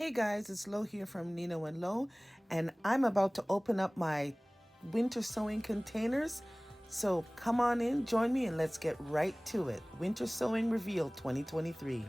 Hey guys, it's Lo here from Nino and Lo, and I'm about to open up my winter sowing containers. So come on in, join me, and let's get right to it. Winter Sowing Reveal 2023.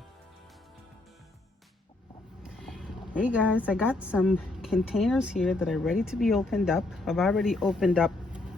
Hey guys, I got some containers here that are ready to be opened up. I've already opened up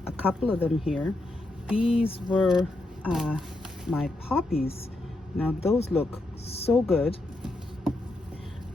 a couple of them here. These were my poppies. Now those look so good.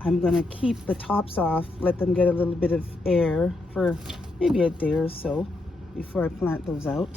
I'm gonna keep the tops off, let them get a little bit of air for maybe a day or so before I plant those out.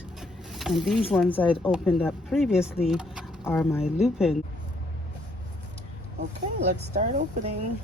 And these ones I'd opened up previously are my lupins. Okay, let's start opening.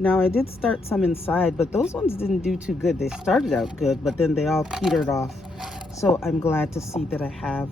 Now I did start some inside, but those ones didn't do too good. They started out good, but then they all petered off. So I'm glad to see that I have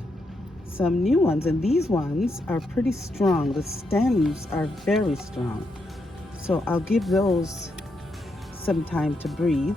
some new ones, and these ones are pretty strong. The stems are very strong. So I'll give those some time to breathe.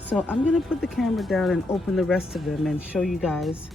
So I'm gonna put the camera down and open the rest of them and show you guys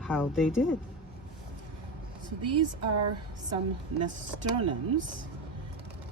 how they did. So these are some nasturtiums.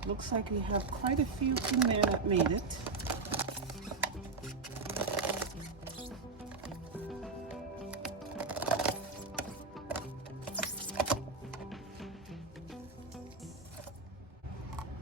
Looks like we have quite a few in there that made it.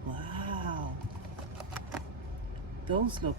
Wow. Those look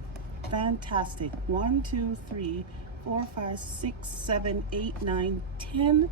fantastic. 1, 2, 3, 4, 5, 6, 7, 8, 9, 10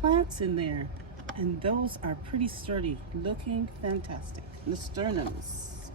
plants in there. And those are pretty sturdy, looking fantastic. Nasturtiums.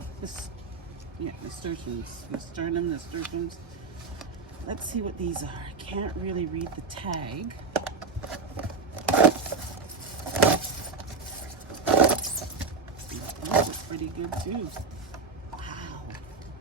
Nasturtiums. Let's see what these are. I can't really read the tag. These are pretty good too. Wow.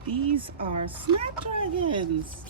These are snapdragons.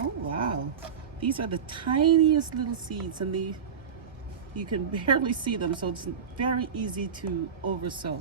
Oh wow. These are the tiniest little seeds, and you can barely see them, so it's very easy to oversow.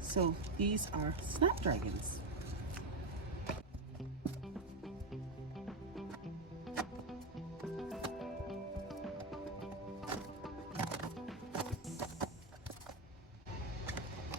So these are snapdragons.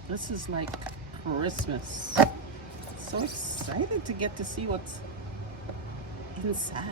This is like Christmas. So excited to get to see what's inside.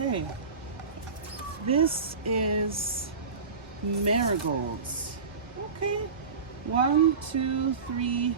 Okay, this is marigolds. Okay, 1, 2, 3,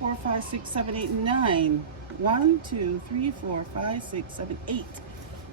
4, 5, 6, 7, 8, 9. 1, 2, 3, 4, 5, 6, 7, 8.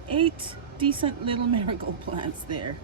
8 decent little marigold plants there.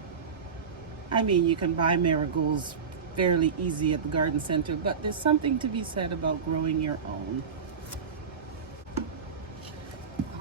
I mean, you can buy marigolds fairly easy at the garden center, but there's something to be said about growing your own.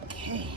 Okay.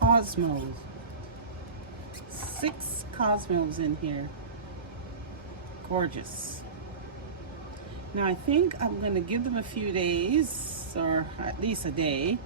Cosmos. 6 cosmos in here. Gorgeous. Now I think I'm going to give them a few days, or at least a day,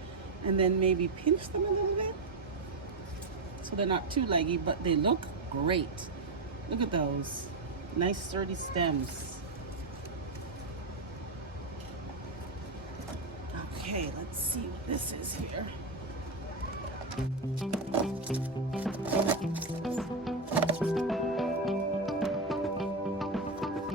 and then maybe pinch them a little bit so they're not too leggy, but they look great. Look at those. Nice sturdy stems. Okay, let's see what this is here.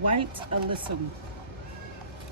White ALYSSUM.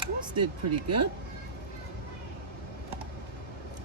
Those did pretty good.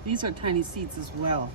These are tiny seeds as well.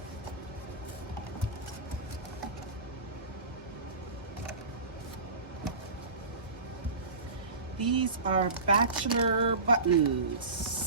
These are bachelor buttons.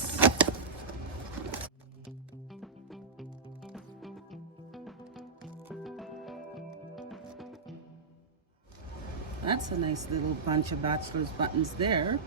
That's a nice little bunch of bachelor's buttons there.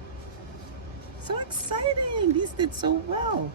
So exciting! These did so well.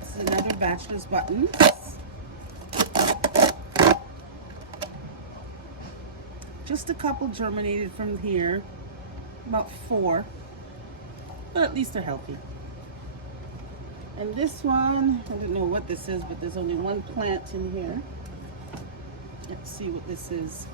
This is another bachelor's buttons. Just a couple germinated from here, about 4, but at least they're healthy. And this one, I don't know what this is, but there's only one plant in here. Let's see what this is.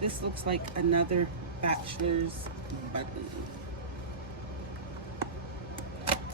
This looks like another bachelor's button.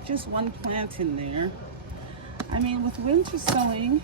Just one plant in there. I mean, with winter sowing,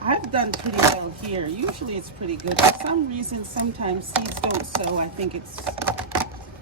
I've done pretty well here. Usually it's pretty good. For some reason, sometimes seeds don't sow. I think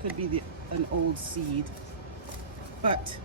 could be an old seed. But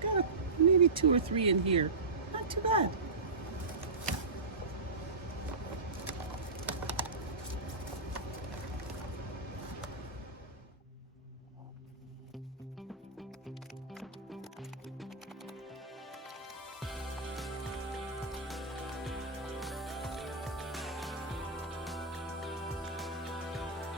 got maybe 2 or 3 in here. Not too bad.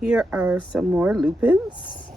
Here are some more lupins.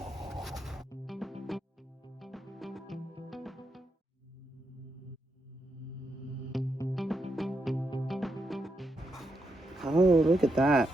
Oh, look at that.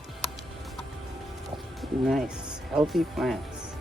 Nice, healthy plants.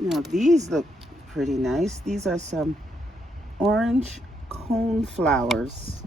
Now these look pretty nice. These are some orange coneflowers.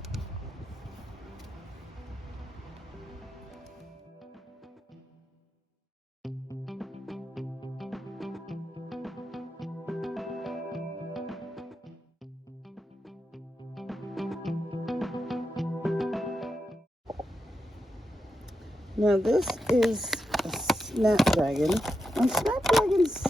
Now this is a snapdragon. Snapdragons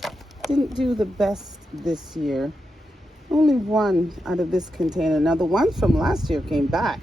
didn't do the best this year. Only one out of this container. Now the ones from last year came back,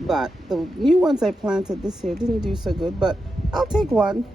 but the new ones I planted this year didn't do so good, but I'll take one.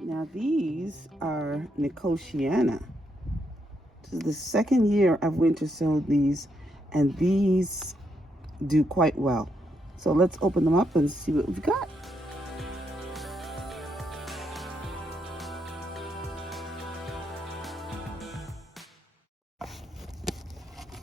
Now these are NICOTIANA. This is the second year I've winter sowed these, and these do quite well. So let's open them up and see what we've got.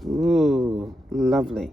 Ooh, lovely.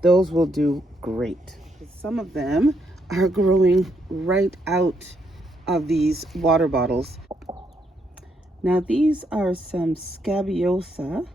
Those will do great. Some of them are growing right out of these water bottles. Now these are some SCABIOSA.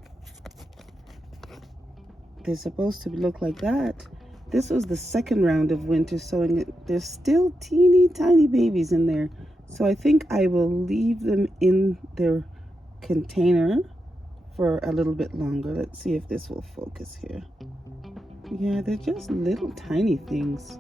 They're supposed to look like that. This was the second round of winter sowing. There's still teeny tiny babies in there. So I think I will leave them in their container for a little bit longer. Let's see if this will focus here. Yeah, they're just little tiny things.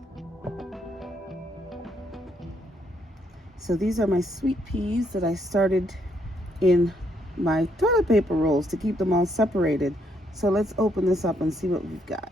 So these are my sweet peas that I started in my toilet paper rolls to keep them all separated. So let's open this up and see what we've got.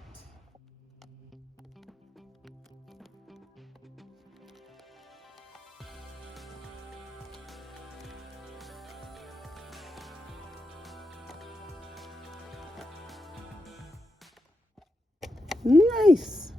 Nice.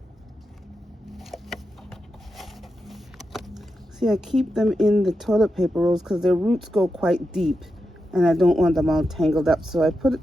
See, I keep them in the toilet paper rolls because their roots go quite deep and I don't want them all tangled up. So I put, it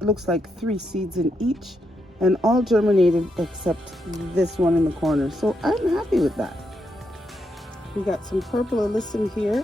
looks like 3 seeds in each, and all germinated except this one in the corner. So I'm happy with that. We got some purple alyssum here.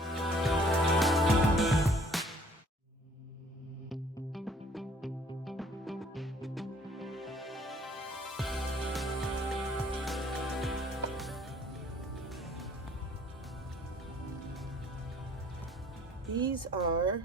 These are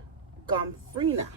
gomphrena.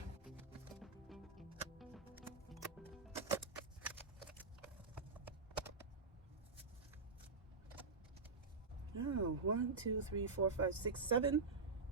Oh, 1, 2, 3, 4, 5, 6, 7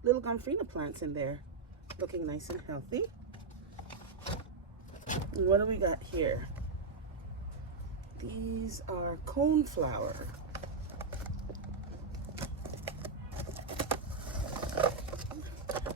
little gomphrena plants in there, looking nice and healthy. And what do we got here? These are coneflower.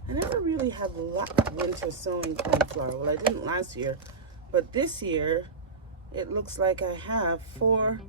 I never really have luck winter sowing coneflower. Well, I didn't last year, but this year it looks like I have 4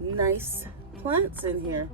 nice plants in here.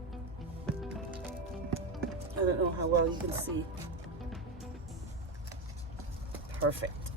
I don't know how well you can see. Perfect.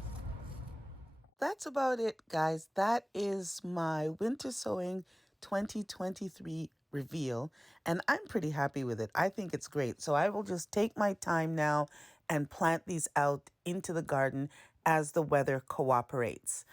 That's about it, guys. That is my winter sowing 2023 reveal, and I'm pretty happy with it. I think it's great. So I will just take my time now and plant these out into the garden as the weather cooperates.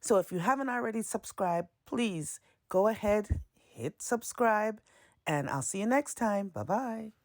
So if you haven't already subscribed, please go ahead, hit subscribe, and I'll see you next time. Bye-bye.